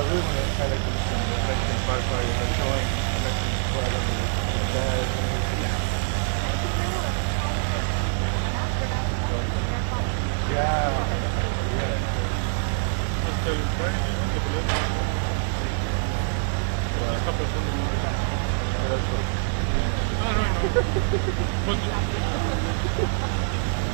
really want to highlight this Mexican firefighters are showing Mexican flag on the bed and everything. Yeah. Hasta el baile de pelota. Está pasando muy bien. No.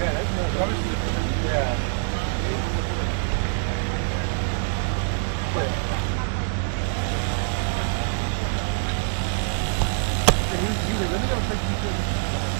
Yeah, that's not yeah. Let me know if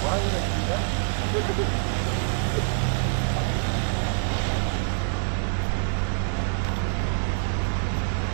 why would I do that?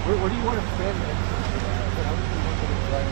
Where do you want to stand next to? How would you want to drive?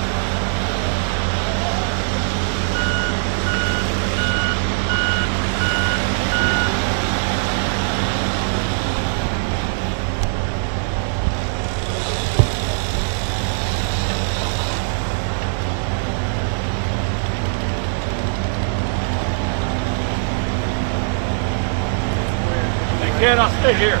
Ken, I'll stay here.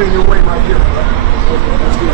running your way right here. Okay, that's good.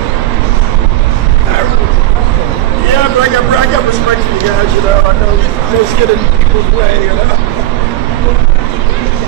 Yeah, but I got respect for you guys, you know. I know it's getting people's way, you know.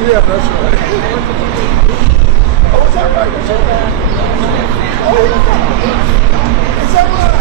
Yeah, that's right. Oh, is that right? Is that right? Oh, is that right?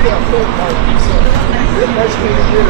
Yeah, full party. So, nice meeting you.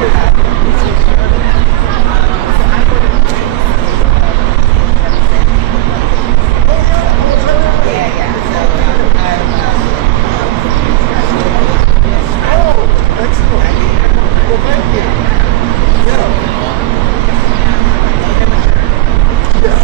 Excellent. Well, thank you. Yeah. Yeah.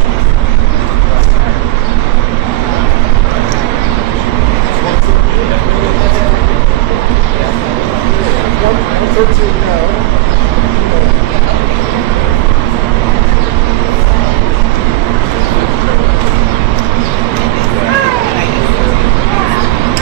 113 now.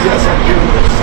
Yes, I'm doing this.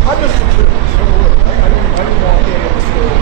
I missed the trip. So I didn't walk in at the store.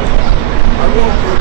I walked in.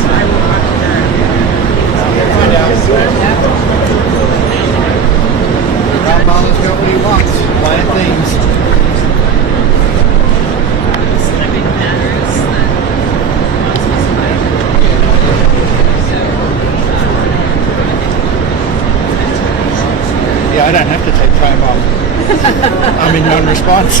in response.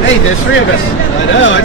Hey, there's three of us. I know.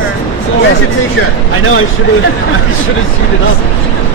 Where's your t-shirt? I know. I should have suited up.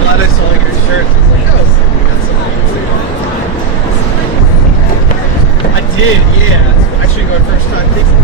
Glad I saw your shirt. I did. Yeah. It's actually my first time taking it.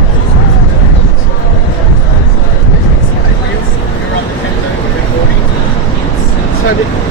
You're on the 10:40.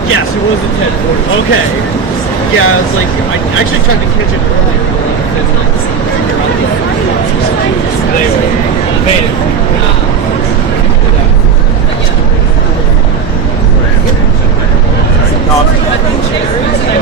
Yes, it was at 10:40. Okay. Yeah, it's like I actually tried to catch it earlier. Anyway, made it.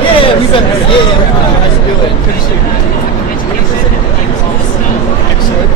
Yeah, we've been. Yeah, let's do it. Excellent.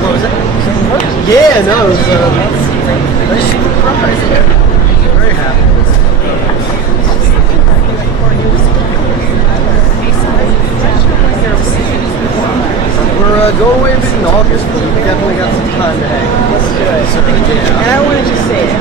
What was that? Yeah, no, it was nice surprise. Very happy. We're going away a bit in August, but we definitely got some time to hang. Let's do it. So, yeah. And I wanted to say it.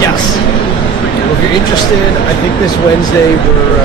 Yes. Well, if you're interested, I think this Wednesday we're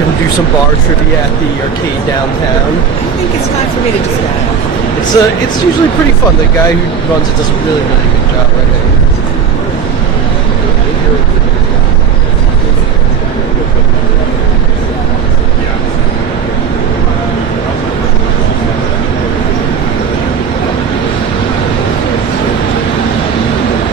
gonna do some bar trivia at the arcade downtown. I think it's time for me to do that. It's usually pretty fun. The guy who runs it does a really good job right now.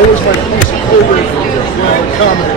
Always my piece of favorite comment.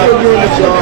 Still doing the job.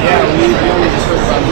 Yeah, we always heard about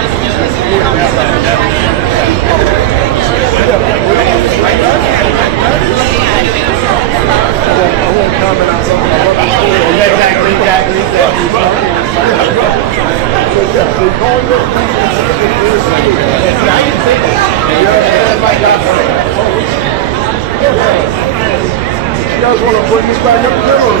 You guys want to bring this back up again, or?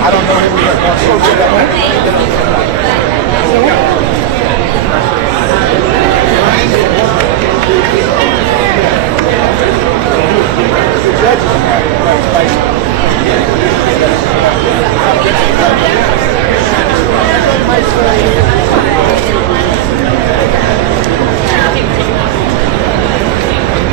I don't know if we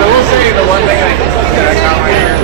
will say the one thing that I got my ears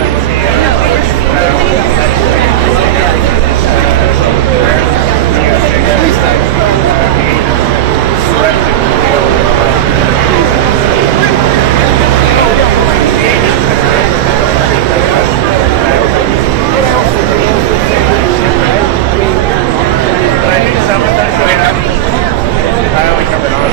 I only come it on.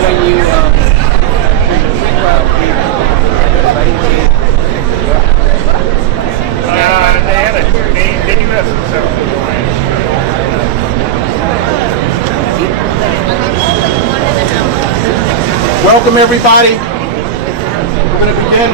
When you they do have some stuff. Welcome, everybody. We're going to begin.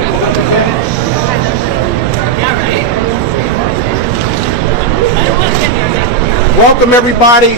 Welcome, everybody.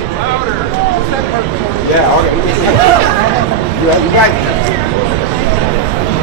Yeah, okay.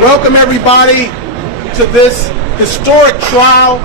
Welcome, everybody, to this historic trial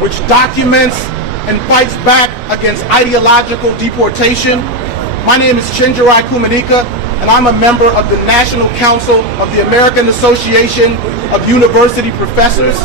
which documents and fights back against ideological deportation. My name is Chinjirai Kumanika, and I'm a member of the National Council of the American Association of University Professors.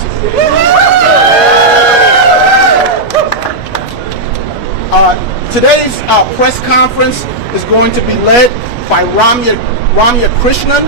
Today's press conference is going to be led by Ramya Krishnan,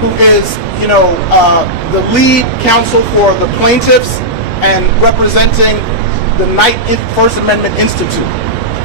who is, the lead counsel for the plaintiffs and representing the Knight First Amendment Institute.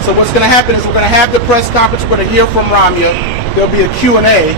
So what's going to happen is we're going to have the press conference. We're going to hear from Ramya. There'll be a Q&A,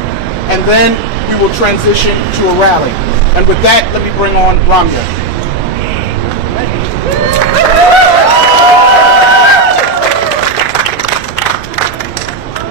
and then we will transition to a rally. And with that, let me bring on Ramya.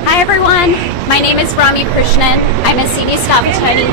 Hi everyone, my name is Ramya Krishnan. I'm a senior staff attorney.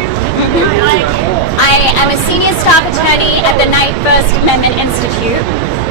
I am a senior staff attorney at the Knight First Amendment Institute,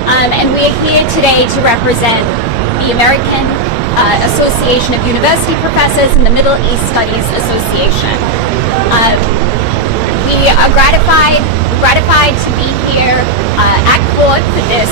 and we're here today to represent the American Association of University Professors and the Middle East Studies Association. We We are gratified to be here at court for this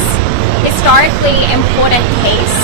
historically important case,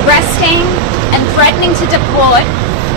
arresting and threatening to deport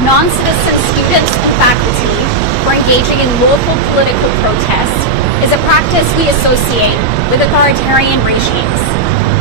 non-citizen students and faculty for engaging in lawful political protest is a practice we associate with authoritarian regimes.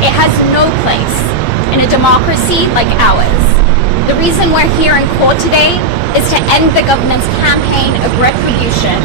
It has no place in a democracy like ours. The reason we're here in court today is to end the government's campaign of retribution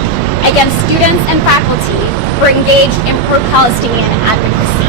against students and faculty who are engaged in pro-Palestinian advocacy.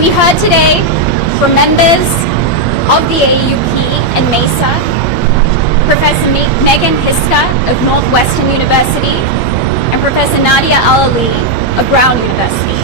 We heard today from members of the AUP and MESA, Professor Megan Hiska of Northwestern University and Professor Nadia Al-Ali of Brown University.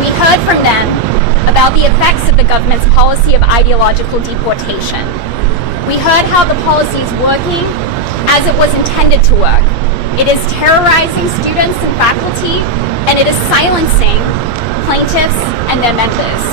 We heard from them about the effects of the government's policy of ideological deportation. We heard how the policy is working as it was intended to work. It is terrorizing students and faculty, and it is silencing plaintiffs and their members.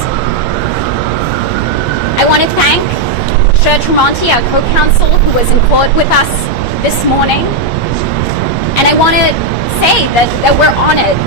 I want to thank Cher Tremonti, our co-counsel, who was in court with us this morning. And I want to say that we're honored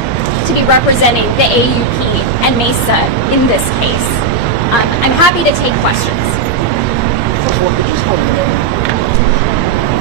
to be representing the AUP and MESA in this case. I'm happy to take questions.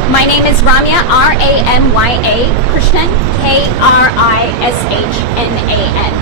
My name is Ramya, R-A-M-Y-A, Krishnan, K-R-I-S-H-N-A-N.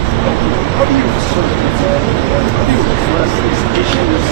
How do you address these issues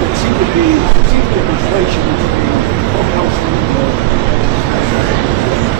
that seem to be inflation between pro-Palestinian?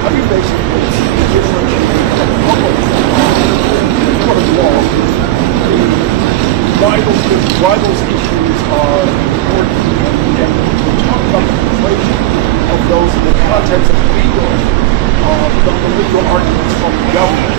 How do you basically differentiate what is law? Why those issues are important, and talk about the inflation of those in the context of legal arguments from the government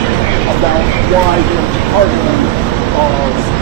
about why they're targeting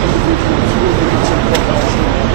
individuals who they consider Palestinian.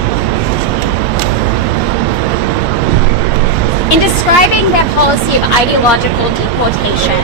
In describing their policy of ideological deportation,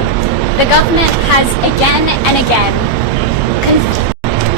the government has again and again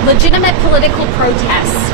legitimate political protests,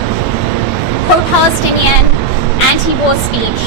pro-Palestinian, anti-war speech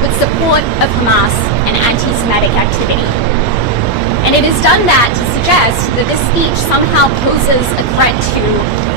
with support of Hamas and anti-Semitic activity. And it has done that to suggest that this speech somehow poses a threat to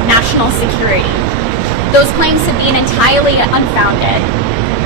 national security. Those claims have been entirely unfounded.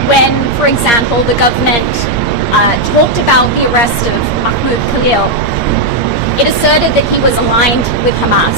When, for example, the government talked about the arrest of Mahmoud Khalil, it asserted that he was aligned with Hamas,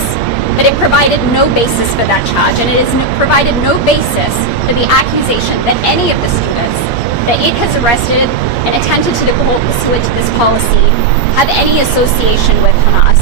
but it provided no basis for that charge, and it has provided no basis for the accusation that any of the students that it has arrested and attempted to deport pursuant to this policy have any association with Hamas.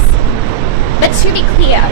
But to be clear,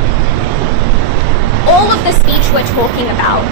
all of the speech we're talking about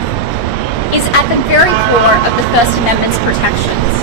is at the very core of the First Amendment's protections.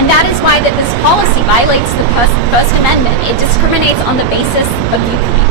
And that is why that this policy violates the First Amendment. It discriminates on the basis of viewpoint.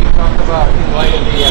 You talk about, in light of the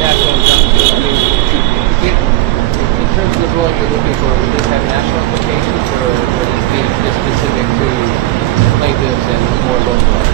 national injustice, in terms of the role you're looking for, would this have national implications, or would this be just specific to plaintiffs and more local?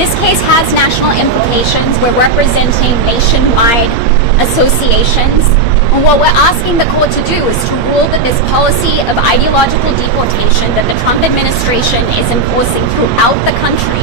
This case has national implications. We're representing nationwide associations. And what we're asking the court to do is to rule that this policy of ideological deportation that the Trump administration is enforcing throughout the country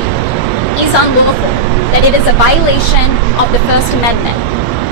is unlawful, that it is a violation of the First Amendment.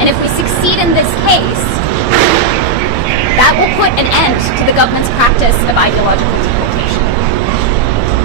And if we succeed in this case, that will put an end to the government's practice of ideological deportation.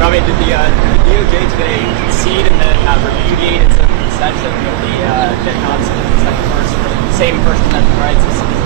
Rami, did the DOJ today concede and then repudiate its concession of the non-citizens have the same First Amendment rights as citizens?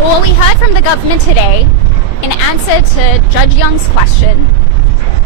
Well, we heard from the government today, in answer to Judge Young's question,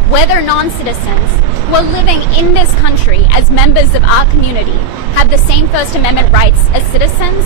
whether non-citizens who are living in this country as members of our community have the same First Amendment rights as citizens.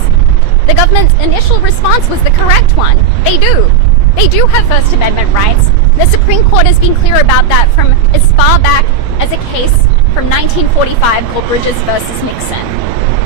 The government's initial response was the correct one. They do. They do have First Amendment rights. The Supreme Court has been clear about that from as far back as a case from 1945 called Bridges versus Nixon.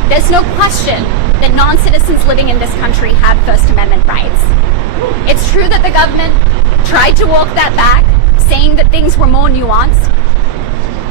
There's no question that non-citizens living in this country have First Amendment rights. It's true that the government tried to walk that back, saying that things were more nuanced,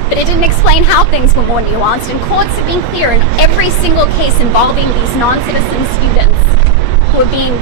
but it didn't explain how things were more nuanced, and courts have been clear in every single case involving these non-citizen students who are being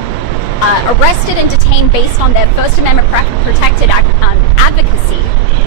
arrested and detained based on their First Amendment protected advocacy,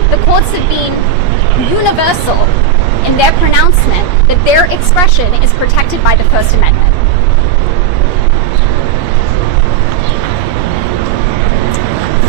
the courts have been universal in their pronouncement that their expression is protected by the First Amendment.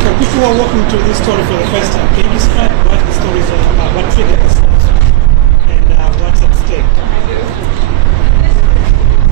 For people who are walking through this story for the first time, can you describe what the story is all about, what triggered this and what's at stake?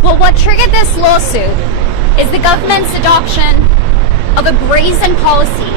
Well, what triggered this lawsuit is the government's adoption of a brazen policy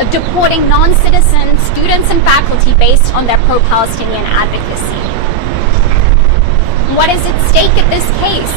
of deporting non-citizen students and faculty based on their pro-Palestinian advocacy. What is at stake at this case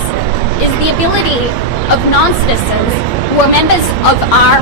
is the ability of non-citizens who are members of our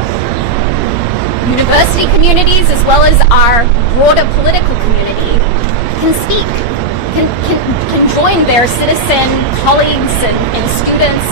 university communities as well as our broader political community can speak, can join their citizen colleagues and students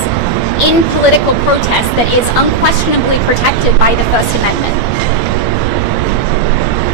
in political protest that is unquestionably protected by the First Amendment.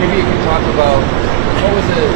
Maybe you can talk about what was the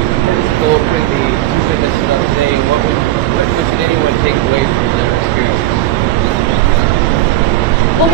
goal of putting the two witnesses up today, and what should anyone take away from their experience? Well,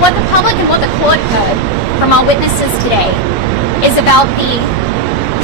what the public and what the court heard from our witnesses today is about the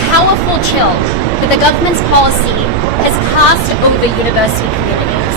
powerful chill that the government's policy has cast over university communities.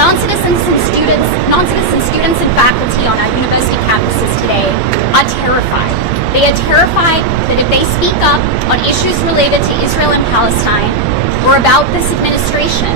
Non-citizen students and faculty on our university campuses today are terrified. They are terrified that if they speak up on issues related to Israel and Palestine or about this administration,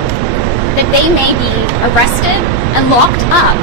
that they may be arrested and locked up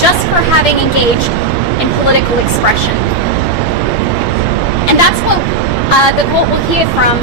just for having engaged in political expression. And that's what the court will hear from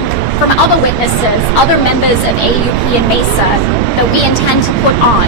other witnesses, other members of AUP and MESA that we intend to put on,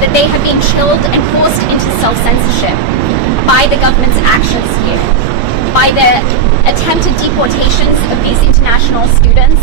that they have been chilled and forced into self-censorship by the government's actions here, by the attempted deportations of these international students,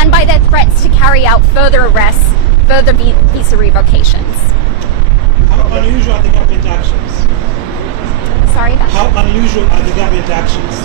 and by their threats to carry out further arrests, further visa revocations. How unusual are the government actions? Sorry about How unusual are the government actions?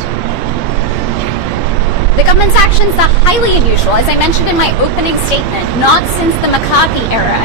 The government's actions are highly unusual. As I mentioned in my opening statement, not since the McCarthy era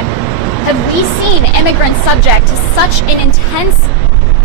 have we seen immigrants subject to such an intense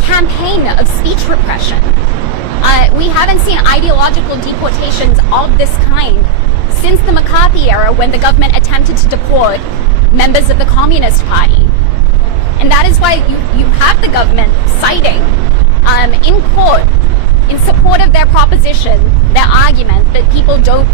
campaign of speech repression. We haven't seen ideological deportations of this kind since the McCarthy era, when the government attempted to deport members of the Communist Party. And that is why you have the government citing in court, in support of their proposition, their argument that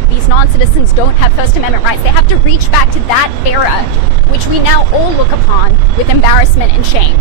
these non-citizens don't have First Amendment rights. They have to reach back to that era, which we now all look upon with embarrassment and shame.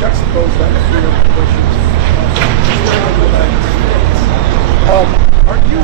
Juxtapose that fear of questions. Are you,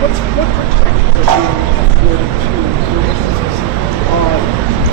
what protections are being afforded to your witnesses,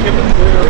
given their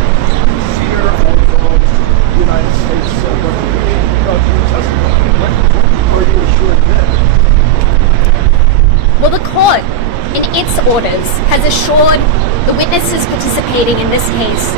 fear of the United States revolution of your testimony? What are you assured then? Well, the court, in its orders, has assured the witnesses participating in this case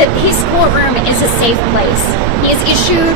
that his courtroom is a safe place. He has issued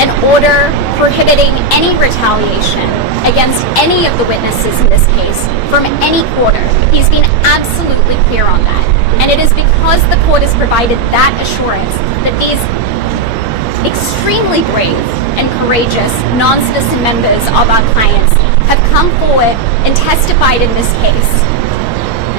an order prohibiting any retaliation against any of the witnesses in this case from any quarter. He's been absolutely clear on that. And it is because the court has provided that assurance that these extremely brave and courageous non-citizen members of our clients have come forward and testified in this case.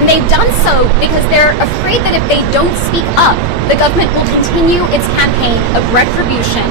And they've done so because they're afraid that if they don't speak up, the government will continue its campaign of retribution,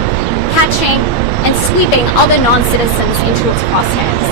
catching and sweeping other non-citizens into its crosshairs.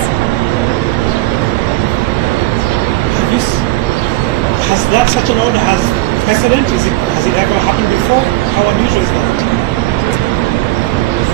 Has that such an order has precedent? Has it ever happened before? How unusual is that?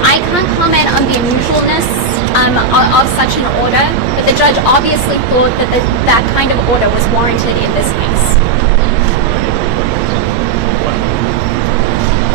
I can't comment on the unusualness of such an order, but the judge obviously thought that that kind of order was warranted in this case.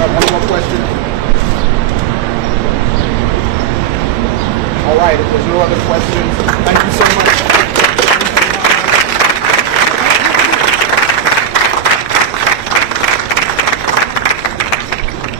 One more question. All right, if there's no other questions, thank you so much.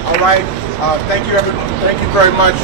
All right. Thank you, everyone. Thank you very much.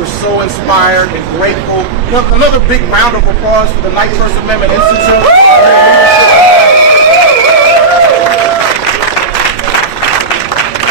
We're so inspired and grateful. Another big round of applause for the 91st Amendment Institute.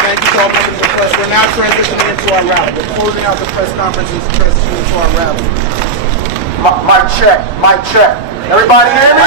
Thank you to all members of the press. We're now transitioning into our rally. We're closing out the press conference and transitioning into our rally. Mic check, mic check. Everybody hear me?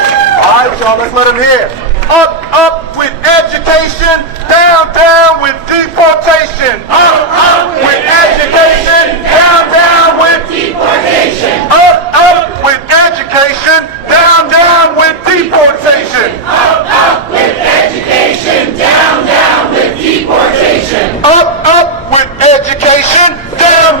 All right, y'all, let's let them hear. Up, up with education, down, down with deportation. Up with education, down, down with deportation. Up with education, down, down with deportation. Up with education, down, down with deportation. Up with education, down,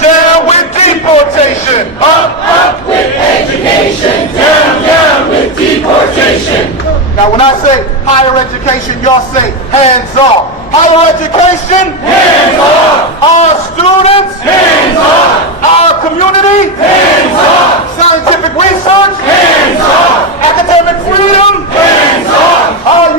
down with deportation. Up with education, down, down with deportation. Now when I say higher education, y'all say hands off. Higher education, hands off. Our students, hands off. Our community, hands off. Scientific research, hands off. Academic freedom, hands off. Our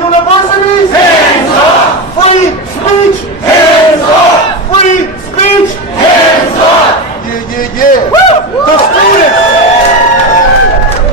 universities, hands off. Free speech, hands off. Free speech, hands off. Yeah. Woo!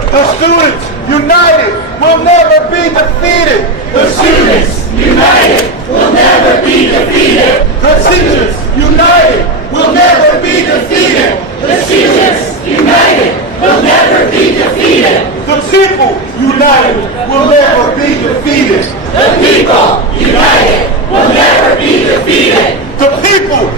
The students, united, will never be defeated. The students, united, will never be defeated. The teachers, united, will never be defeated. The teachers, united, will never be defeated. The people, united, will never be defeated. The people, united, will never be defeated. The people,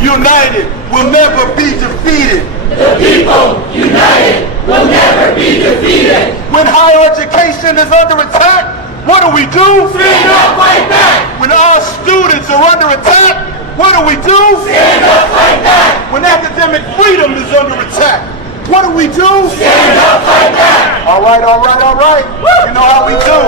united, will never be defeated. The people, united, will never be defeated. When higher education is under attack, what do? Stand up, fight back. When our students are under attack, what do? Stand up, fight back. When academic freedom is under attack, what do? Stand up, fight back. All right. You know how we do.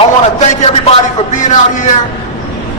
I want to thank everybody for being out here.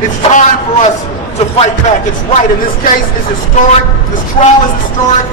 It's time for us to fight back. It's right. In this case, it's historic. This trial is historic.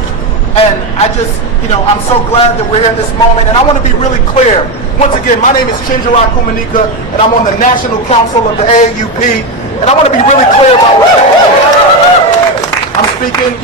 And I'm so glad that we're here in this moment. And I want to be really clear. Once again, my name is Chinjarat Kumanika, and I'm on the National Council of the AAUP. And I want to be really clear about what's happening. I'm speaking,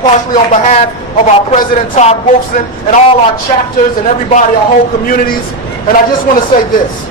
partially on behalf of our president, Todd Wolfson, and all our chapters and everybody, our whole communities. And I just want to say this.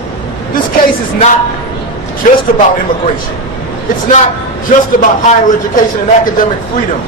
This case is not just about immigration. It's not just about higher education and academic freedom.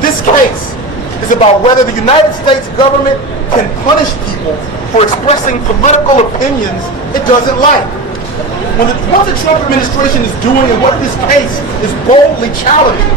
This case is about whether the United States government can punish people for expressing political opinions it doesn't like. What the Trump administration is doing and what this case is boldly challenging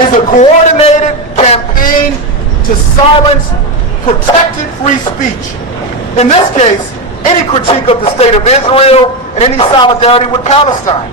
is a coordinated campaign to silence protected free speech. In this case, any critique of the state of Israel and any solidarity with Palestine.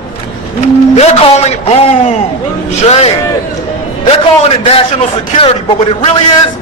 They're calling it, boo, shame. They're calling it national security, but what it really is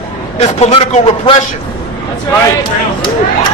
political repression. That's right.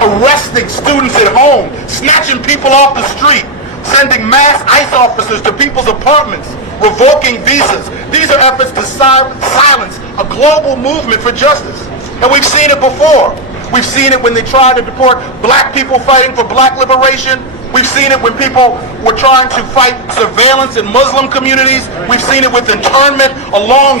Arresting students at home, snatching people off the street, sending mass ICE officers to people's apartments, revoking visas. These are efforts to silence a global movement for justice. And we've seen it before. We've seen it when they tried to deport black people fighting for black liberation. We've seen it when people were trying to fight surveillance in Muslim communities. We've seen it with internment, a long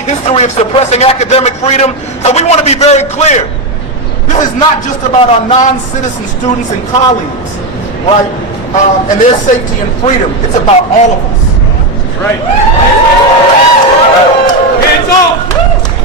history of suppressing academic freedom. So we want to be very clear. This is not just about our non-citizen students and colleagues, right? And their safety and freedom. It's about all of us. Right. Hands off!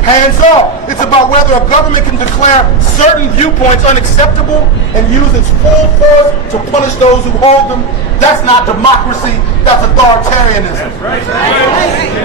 Hands off. It's about whether a government can declare certain viewpoints unacceptable and use its full force to punish those who hold them. That's not democracy, that's authoritarianism. That's right.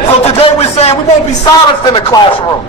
So today we're saying we won't be silenced in the classroom.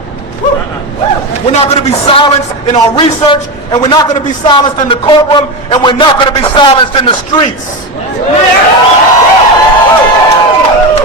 We're not going to be silenced in our research, and we're not going to be silenced in the courtroom, and we're not going to be silenced in the streets.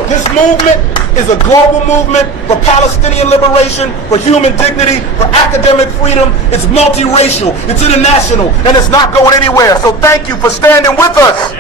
This movement is a global movement for Palestinian liberation, for human dignity, for academic freedom. It's multiracial, it's international, and it's not going anywhere. So thank you for standing with us. And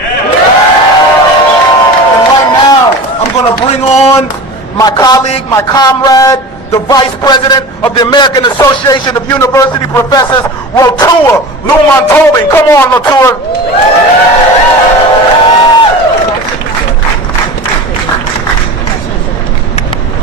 right now, I'm going to bring on my colleague, my comrade, the Vice President of the American Association of University Professors, Rotua Luman Tobin. Come on, Rotua.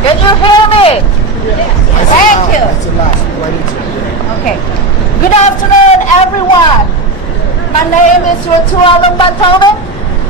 Can you hear me? Thank you. That's the last, right into it. Okay. Good afternoon, everyone. My name is Rutua Lumbantoven,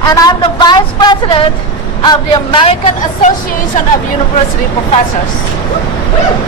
and I'm the Vice President of the American Association of University Professors.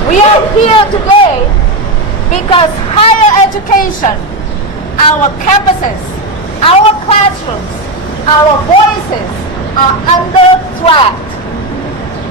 We are here today because higher education, our campuses, our classrooms, our voices are under threat.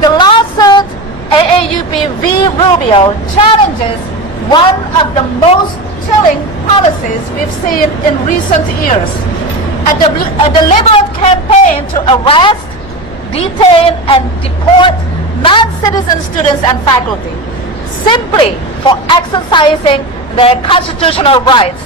The lawsuit AAUP v. Rubio challenges one of the most chilling policies we've seen in recent years, a deliberate campaign to arrest, detain, and deport non-citizen students and faculty simply for exercising their constitutional rights,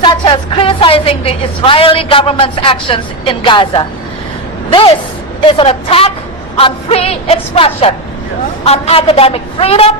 such as criticizing the Israeli government's actions in Gaza. This is an attack on free expression, on academic freedom,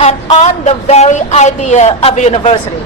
and on the very idea of a university.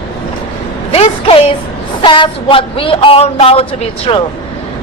This case says what we all know to be true.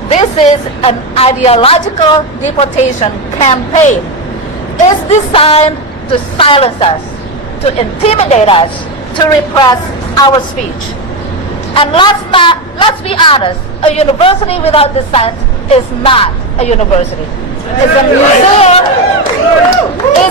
This is an ideological deportation campaign. It's designed to silence us, to intimidate us, to repress our speech. And let's be honest, a university without dissent is not a university. It's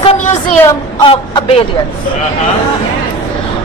a museum of obedience.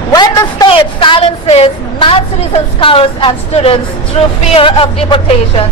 When the state silences non-citizen scholars and students through fear of deportation,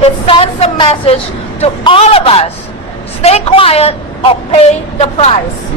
it sends a message to all of us: stay quiet or pay the price.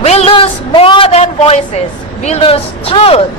We lose more than voices. We lose truth.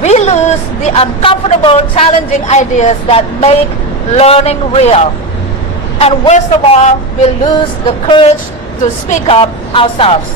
We lose the uncomfortable, challenging ideas that make learning real. And worst of all, we lose the courage to speak up ourselves.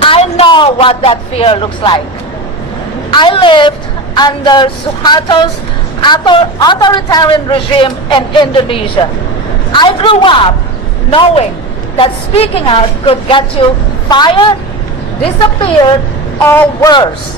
I know what that fear looks like. I lived under Suharto's authoritarian regime in Indonesia. I grew up knowing that speaking out could get you fired, disappeared, or worse.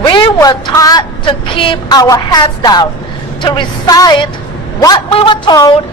We were taught to keep our heads down, to recite what we were told,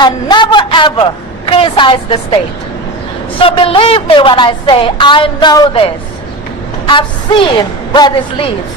and never ever criticize the state. So believe me when I say I know this. I've seen where this leads.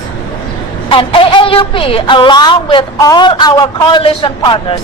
And AAUP, along with all our coalition partners,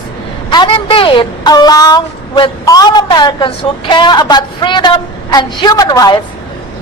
and indeed along with all Americans who care about freedom and human rights,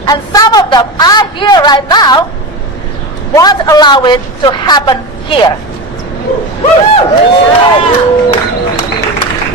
and some of them are here right now, won't allow it to happen here.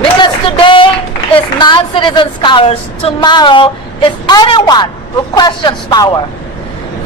Because today is non-citizen scholars, tomorrow is anyone who questions power.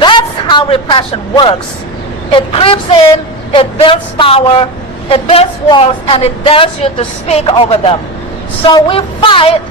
That's how repression works. It creeps in, it builds power, it builds walls, and it dares you to speak over them. So we fight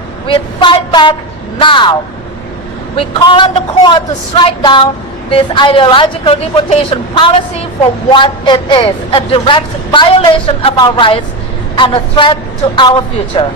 back now. We call on the court to strike down this ideological deportation policy for what it is, a direct violation of our rights and a threat to our future.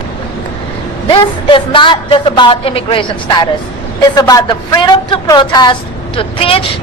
This is not just about immigration status. It's about the freedom to protest, to teach,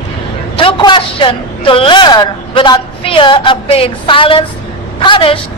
to question, to learn without fear of being silenced, punished,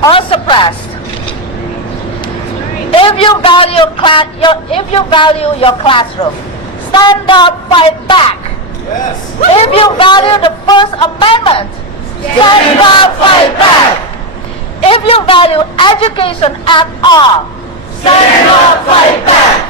or suppressed. If you value your classroom, stand up, fight back. Yes. If you value the First Amendment, stand up, fight back. If you value education at all, stand up, fight back.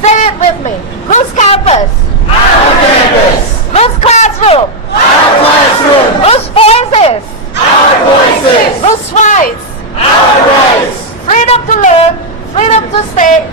Say it with me. Whose campus? Our campus. Whose classroom? Our classroom. Whose voices? Our voices. Whose rights? Our rights. Freedom to learn, freedom to stay,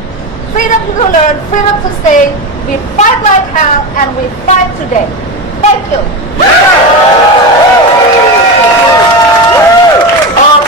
freedom to learn, freedom to stay. We fight like hell, and we fight today. Thank you.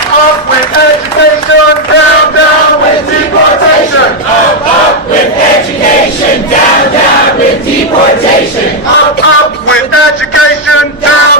Up with education, down with deportation. Up with education, down with deportation. Up with education, down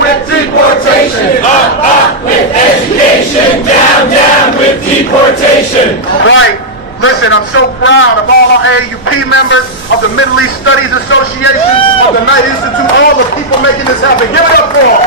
with deportation. Up with education, down with deportation. Right. Listen, I'm so proud of all our AAUP members, of the Middle East Studies Association, of the Knight Institute, all the people making this happen. Give it up for them.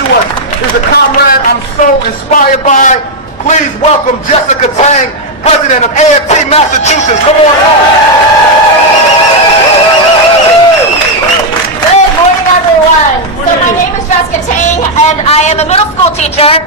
to us is a comrade I'm so inspired by. Please welcome Jessica Tang, president of AFT Massachusetts. Come on. Good morning, everyone. So my name is Jessica Tang, and I am a middle school teacher,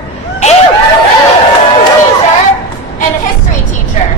and a history teacher.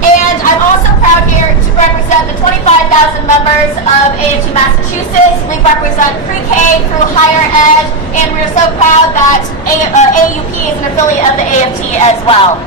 And I'm also proud here to represent the 25,000 members of AFT Massachusetts. We represent pre-K through higher ed, and we're so proud that AUP is an affiliate of the AFT as well.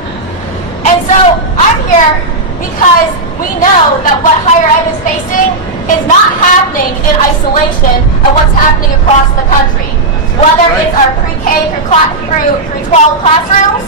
And so I'm here because we know that what higher ed is facing is not happening in isolation of what's happening across the country. Whether it's our pre-K through 12 classrooms.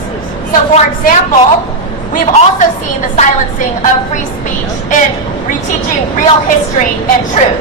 So for example, we've also seen the silencing of free speech in reteaching real history and truth.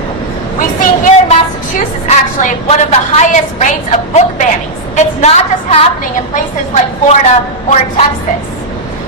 We've seen here in Massachusetts actually one of the highest rates of book bannings. It's not just happening in places like Florida or Texas.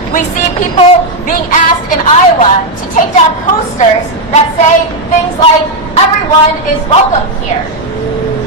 We see people being asked in Iowa to take down posters that say things like, "Everyone is welcome here."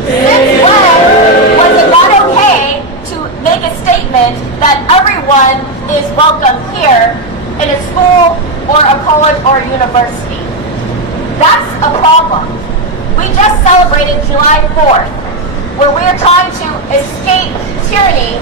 Since when was it not okay to make a statement that everyone is welcome here in a school or a college or a university? That's a problem. We just celebrated July 4th, where we are trying to escape tyranny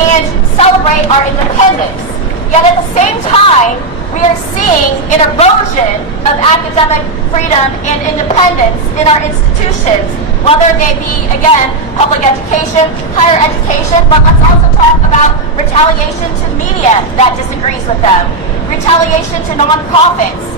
and celebrate our independence. Yet at the same time, we are seeing an erosion of academic freedom and independence in our institutions, whether they be, again, public education, higher education, but let's also talk about retaliation to media that disagrees with them, retaliation to nonprofits.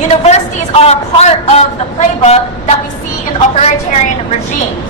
Universities are a part of the playbook that we see in authoritarian regimes.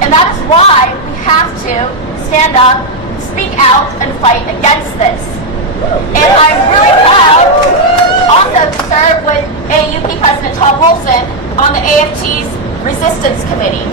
And that is why we have to stand up, speak out, and fight against this. And I'm really proud also to serve with AUP President Tom Wilson on the AFT's Resistance Committee.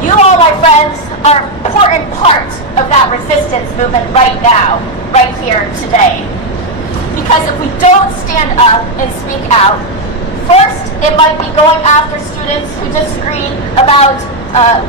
You all, my friends, are an important part of that resistance movement right now, right here today. Because if we don't stand up and speak out, first it might be going after students who disagree about,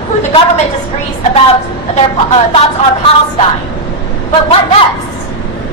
who the government disagrees about their thoughts on Palestine. But what next?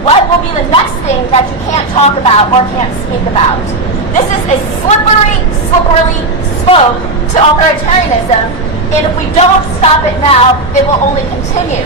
What will be the next thing that you can't talk about or can't speak about? This is a slippery slope to authoritarianism, and if we don't stop it now, it will only continue.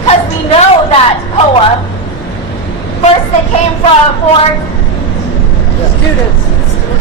Because we know that POA, first they came for students,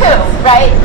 who, right?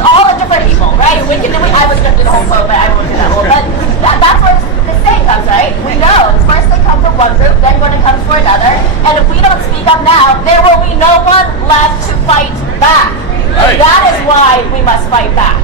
All the different people, right? I was going to do the whole quote, but I won't do that whole. But that's where the saying comes, right? We know first they come from one group, then when it comes for another, and if we don't speak up now, there will be no one left to fight back. And that is why we must fight back.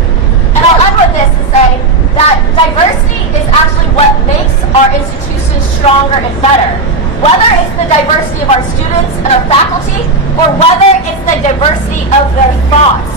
And I'll end with this and say that diversity is actually what makes our institutions stronger and better. Whether it's the diversity of our students and our faculty, or whether it's the diversity of their thoughts.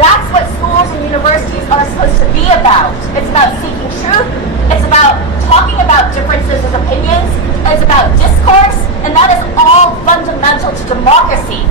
That's what schools and universities are supposed to be about. It's about seeking truth. It's about talking about differences of opinions. It's about discourse, and that is all fundamental to democracy.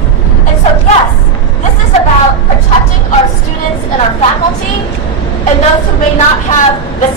And so, yes, this is about protecting our students and our faculty, and those who may not have the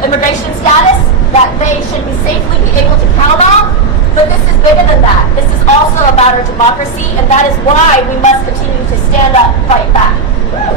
immigration status that they should be safely be able to count on. But this is bigger than that. This is also about our democracy, and that is why we must continue to stand up and fight back. What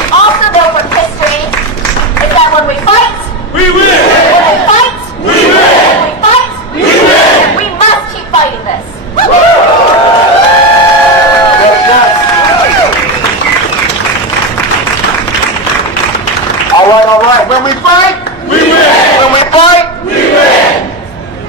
we also know from history is that when we fight, we win. When we fight, we win. When we fight, we win. We must keep fighting this. All right. When we fight, we win. When we fight, we win.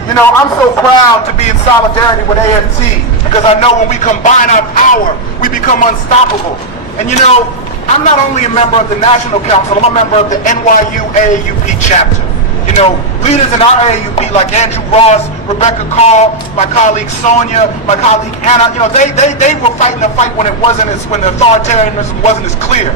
You know, I'm so proud to be in solidarity with AFT because I know when we combine our power, we become unstoppable. And you know, I'm not only a member of the National Council, I'm a member of the NYU AAUP chapter. You know, leaders in our AAUP like Andrew Ross, Rebecca Call, my colleague Sonia, my colleague Anna, you know, they were fighting the fight when when the authoritarianism wasn't as clear.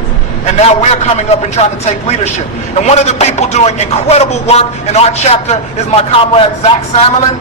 And now we're coming up and trying to take leadership. And one of the people doing incredible work in our chapter is my comrade Zach Samerlin.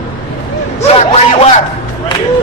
Zach, where you at? Right here.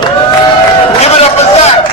Give it up for Zach.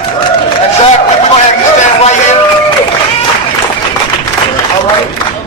And Zach, we're going to have you stand right here. All right.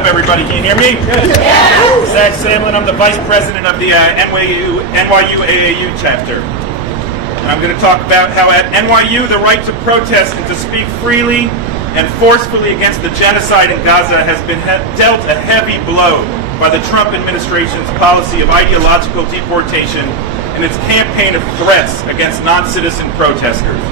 up, everybody? Can you hear me? Yes. Zach Samlin, I'm the Vice President of the NYU AAU chapter. And I'm going to talk about how at NYU the right to protest and to speak freely and forcefully against the genocide in Gaza has been dealt a heavy blow by the Trump administration's policy of ideological deportation and its campaign of threats against non-citizen protesters.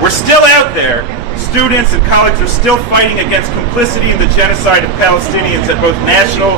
We're still out there. Students and colleagues are still fighting against complicity in the genocide of Palestinians at both national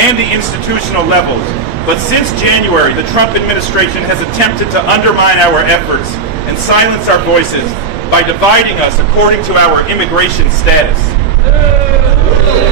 and the institutional levels. But since January, the Trump administration has attempted to undermine our efforts and silence our voices by dividing us according to our immigration status.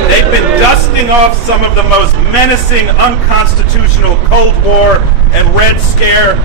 They've been dusting off some of the most menacing, unconstitutional Cold War and Red Scare.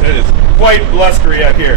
It is quite blustery out here.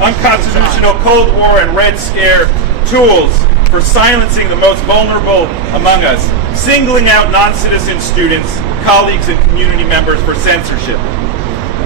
Unconstitutional Cold War and Red Scare tools for silencing the most vulnerable among us, singling out non-citizen students, colleagues, and community members for censorship.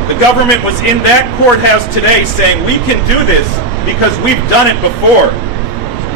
The government was in that courthouse today saying we can do this because we've done it before.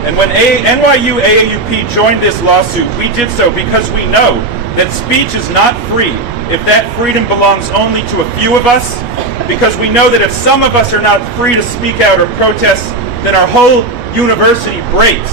And when NYU AAUP joined this lawsuit, we did so because we know that speech is not free if that freedom belongs only to a few of us, because we know that if some of us are not free to speak out or protest, then our whole university breaks.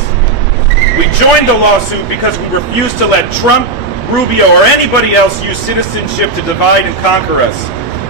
We joined the lawsuit because we refuse to let Trump, Rubio, or anybody else use citizenship to divide and conquer us.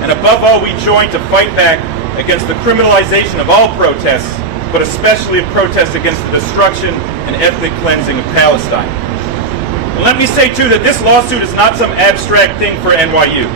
And above all, we joined to fight back against the criminalization of all protests, but especially of protests against the destruction and ethnic cleansing of Palestine. And let me say, too, that this lawsuit is not some abstract thing for NYU.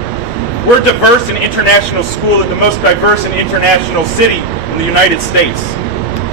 We're a diverse and international school in the most diverse and international city in the United States.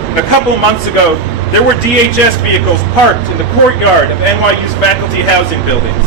And a couple of months ago, there were DHS vehicles parked in the courtyard of NYU's faculty housing buildings,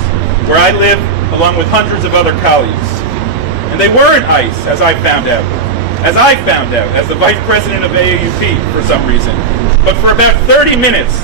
where I live, along with hundreds of other colleagues. And they weren't ICE, as I found out, as the vice president of AAUP for some reason. But for about 30 minutes,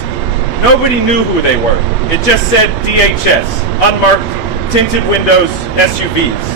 nobody knew who they were. It just said DHS, unmarked, tinted windows, SUVs.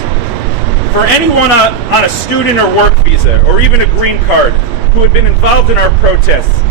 For anyone on a student or work visa, or even a green card, who had been involved in our protests,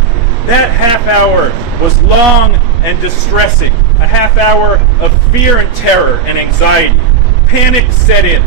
that half hour was long and distressing. A half hour of fear and terror and anxiety. Panic set in.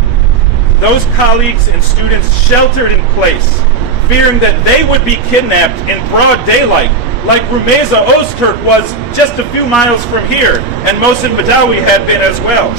Those colleagues and students sheltered in place, fearing that they would be kidnapped in broad daylight, like Rumeza Ozturk was just a few miles from here, and Mohsen Madawi had been as well.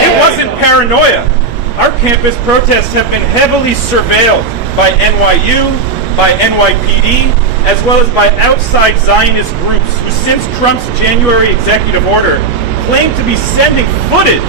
It wasn't paranoia. Our campus protests have been heavily surveilled by NYU, by NYPD, as well as by outside Zionist groups who, since Trump's January executive order, claim to be sending footage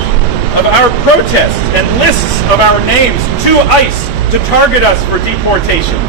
of our protests and lists of our names to ICE to target us for deportation.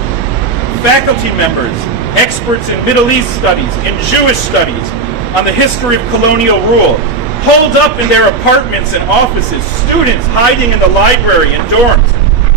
Faculty members, experts in Middle East studies, in Jewish studies, on the history of colonial rule, holed up in their apartments and offices, students hiding in the library and dorms.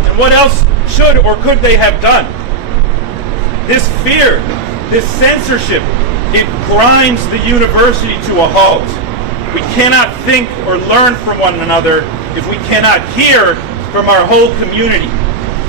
And what else should or could they have done? This fear, this censorship, it grinds the university to a halt. We cannot think or learn from one another if we cannot hear from our whole community.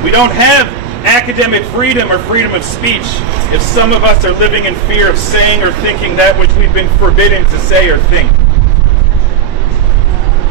We don't have academic freedom or freedom of speech if some of us are living in fear of saying or thinking that which we've been forbidden to say or think.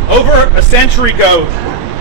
Over a century ago,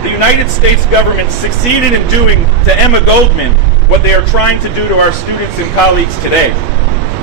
the United States government succeeded in doing to Emma Goldman what they are trying to do to our students and colleagues today.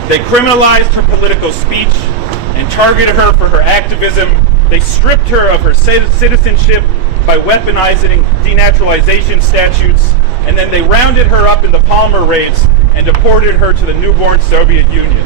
They criminalized her political speech and targeted her for her activism. They stripped her of her citizenship by weaponizing denaturalization statutes, and then they rounded her up in the Palmer raids and deported her to the newborn Soviet Union.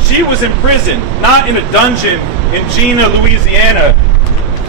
She was imprisoned, not in a dungeon in Jena, Louisiana,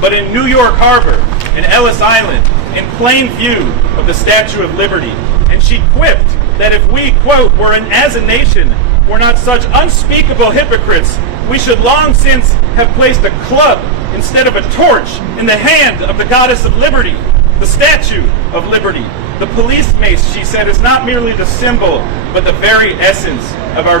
but in New York Harbor, in Ellis Island, in plain view of the Statue of Liberty. And she quipped that if we, quote, as a nation, were not such unspeakable hypocrites, we should long since have placed a club instead of a torch in the hand of the goddess of liberty, the Statue of Liberty. The police mace, she said, is not merely the symbol, but the very essence of our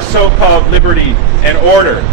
so-called liberty and order.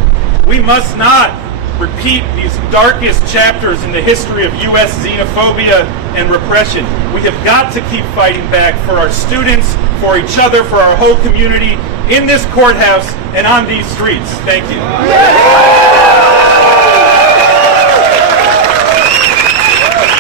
We must not repeat these darkest chapters in the history of U.S. xenophobia and repression. We have got to keep fighting back for our students, for each other, for our whole community, in this courthouse and on these streets. Thank you.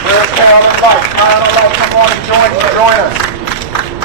There's Carolyn Light. Carolyn Light, come on and join us.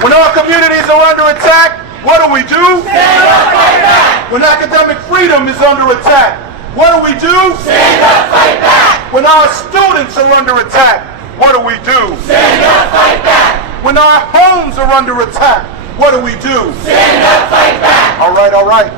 When our communities are under attack, what do? Stand up, fight back. When academic freedom is under attack, what do? Stand up, fight back. When our students are under attack, what do? Stand up, fight back. When our homes are under attack, what do? Stand up, fight back. All right.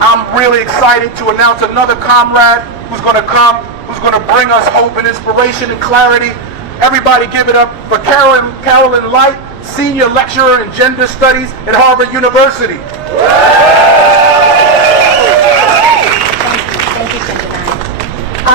I'm really excited to announce another comrade who's going to come, who's going to bring us hope and inspiration and clarity. Everybody give it up for Carolyn Light, Senior Lecturer in Gender Studies at Harvard University.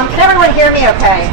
Can everyone hear me okay?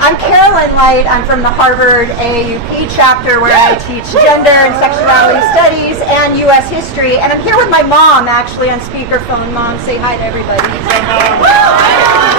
I'm Carolyn Light. I'm from the Harvard AAUP chapter where I teach gender and sexuality studies and U.S. history. And I'm here with my mom, actually, on speakerphone. Mom, say hi to everybody.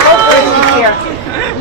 Hopefully she's here.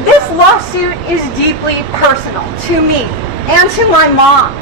This lawsuit is deeply personal to me and to my mom.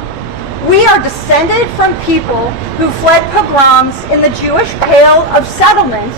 We are descended from people who fled pogroms in the Jewish Pale of Settlement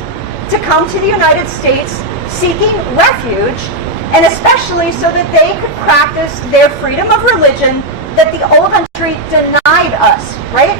to come to the United States seeking refuge, and especially so that they could practice their freedom of religion that the old country denied us, right?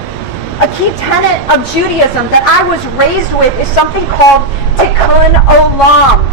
A key tenet of Judaism that I was raised with is something called tikkun olam.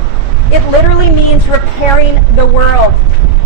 It literally means repairing the world.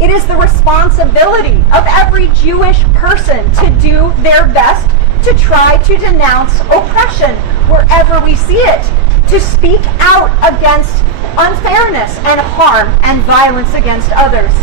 It is the responsibility of every Jewish person to do their best to try to denounce oppression wherever we see it, to speak out against unfairness and harm and violence against others.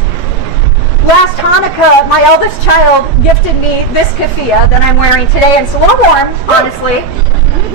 Last Hanukkah, my eldest child gifted me this keffiyeh that I'm wearing today, and it's a little warm, honestly,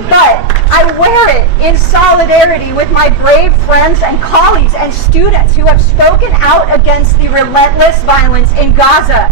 but I wear it in solidarity with my brave friends and colleagues and students who have spoken out against the relentless violence in Gaza.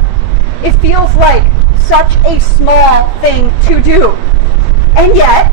It feels like such a small thing to do. And yet,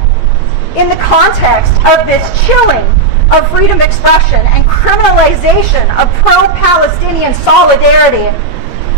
in the context of this chilling of freedom of expression and criminalization of pro-Palestinian solidarity,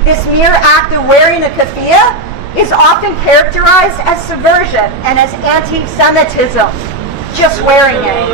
this mere act of wearing a keffiyeh is often characterized as subversion and as anti-Semitism, just wearing it.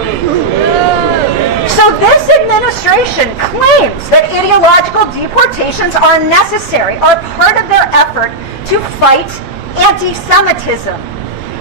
So this administration claims that ideological deportations are necessary, are part of their effort to fight anti-Semitism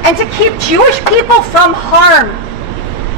and to keep Jewish people from harm.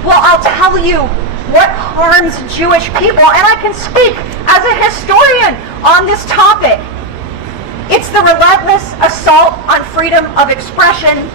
Well, I'll tell you what harms Jewish people, and I can speak as a historian on this topic. It's the relentless assault on freedom of expression.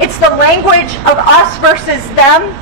It's the language of us versus them.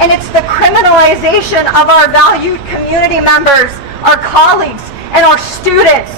And it's the criminalization of our valued community members, our colleagues, and our students.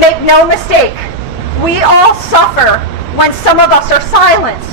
Make no mistake, we all suffer when some of us are silenced.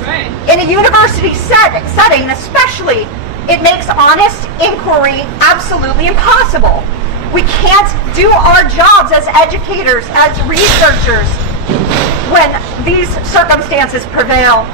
Right. In a university setting especially, it makes honest inquiry absolutely impossible. We can't do our jobs as educators, as researchers, when these circumstances prevail.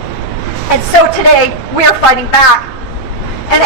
And so today, we are fighting back. And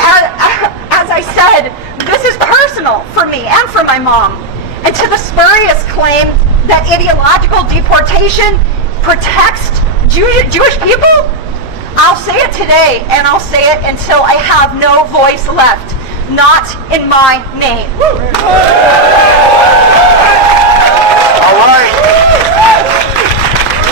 as I said, this is personal for me and for my mom. And to the spurious claim that ideological deportation protects Jewish people, I'll say it today, and I'll say it until I have no voice left. Not in my name. All right.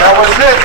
That was it.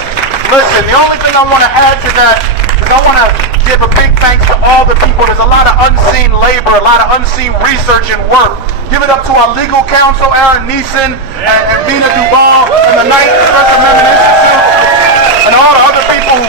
Listen, the only thing I want to add to that is I want to give a big thanks to all the people. There's a lot of unseen labor, a lot of unseen research and work. Give it up to our legal counsel, Aaron Neeson, and Vina Duval, and the First Amendment Institute, and all the other people who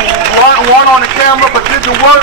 weren't on the camera but did the work.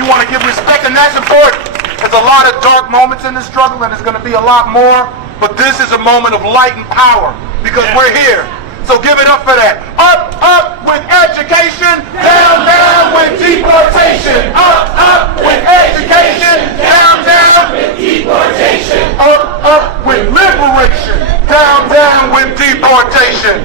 We want to give respect, and that's important. There's a lot of dark moments in the struggle, and there's going to be a lot more, but this is a moment of light and power, because we're here. So give it up for that. Up, up with education, down, down with deportation. Up, up with education, down, down with deportation. Up, up with liberation, down, down with deportation.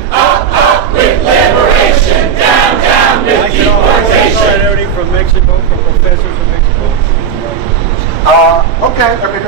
Up, up with liberation, down, down with deportation. Okay, if it's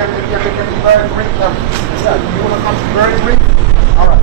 very brief, you want to come very brief? All right.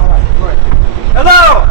All right, great. Hello!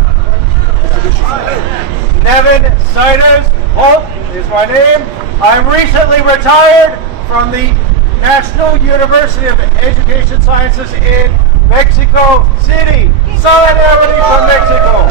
Nevin Siders Holt is my name. I'm recently retired from the National University of Education Sciences in Mexico City. Solidarity from Mexico.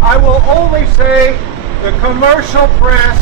I will only say the commercial press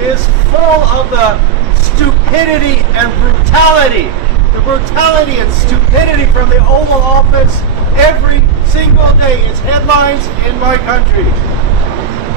is full of the stupidity and brutality. The brutality and stupidity from the Oval Office every single day. It's headlines in my country.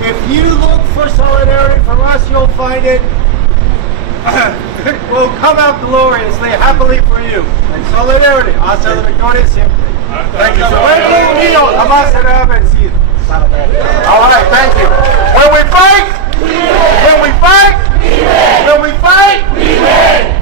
If you look for solidarity from us, you'll find it will come out gloriously, happily for you. And solidarity, hasta la victoria siempre. Thank you so much. Pueblo unido jamás será vencido. All right, thank you. When we fight, when we fight, when we fight,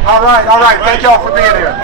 all right. Thank y'all for being here.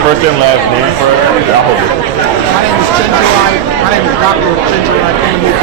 First and last name for Yahoo. My name is Chenjerai. My name is Dr. Chenjerai. Can you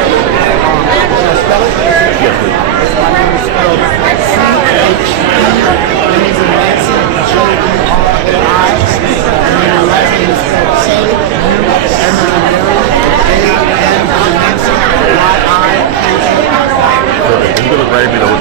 spell it? Yes, please. My name is spelled C-H-E-N-A-Z-J-E-R-A-I. And then my last name is spelled C-U-M-A-N-Y-I-K-G. Perfect. You look very beautiful.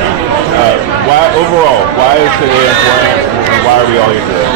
Why is today important, and why are we all here today?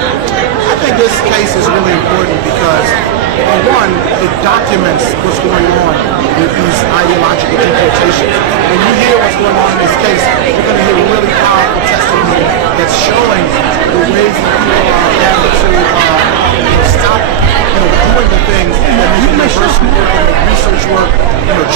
I think this case is really important because, for one, it documents what's going on with these ideological deportations. When you hear what's going on in this case, you're going to hear a really powerful testimony that's showing the ways that people are having to stop doing the things that make university work and make research work,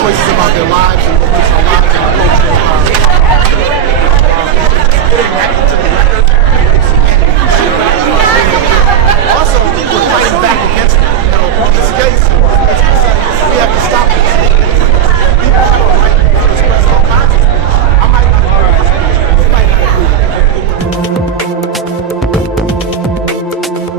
choices about their lives and what makes our lives and our culture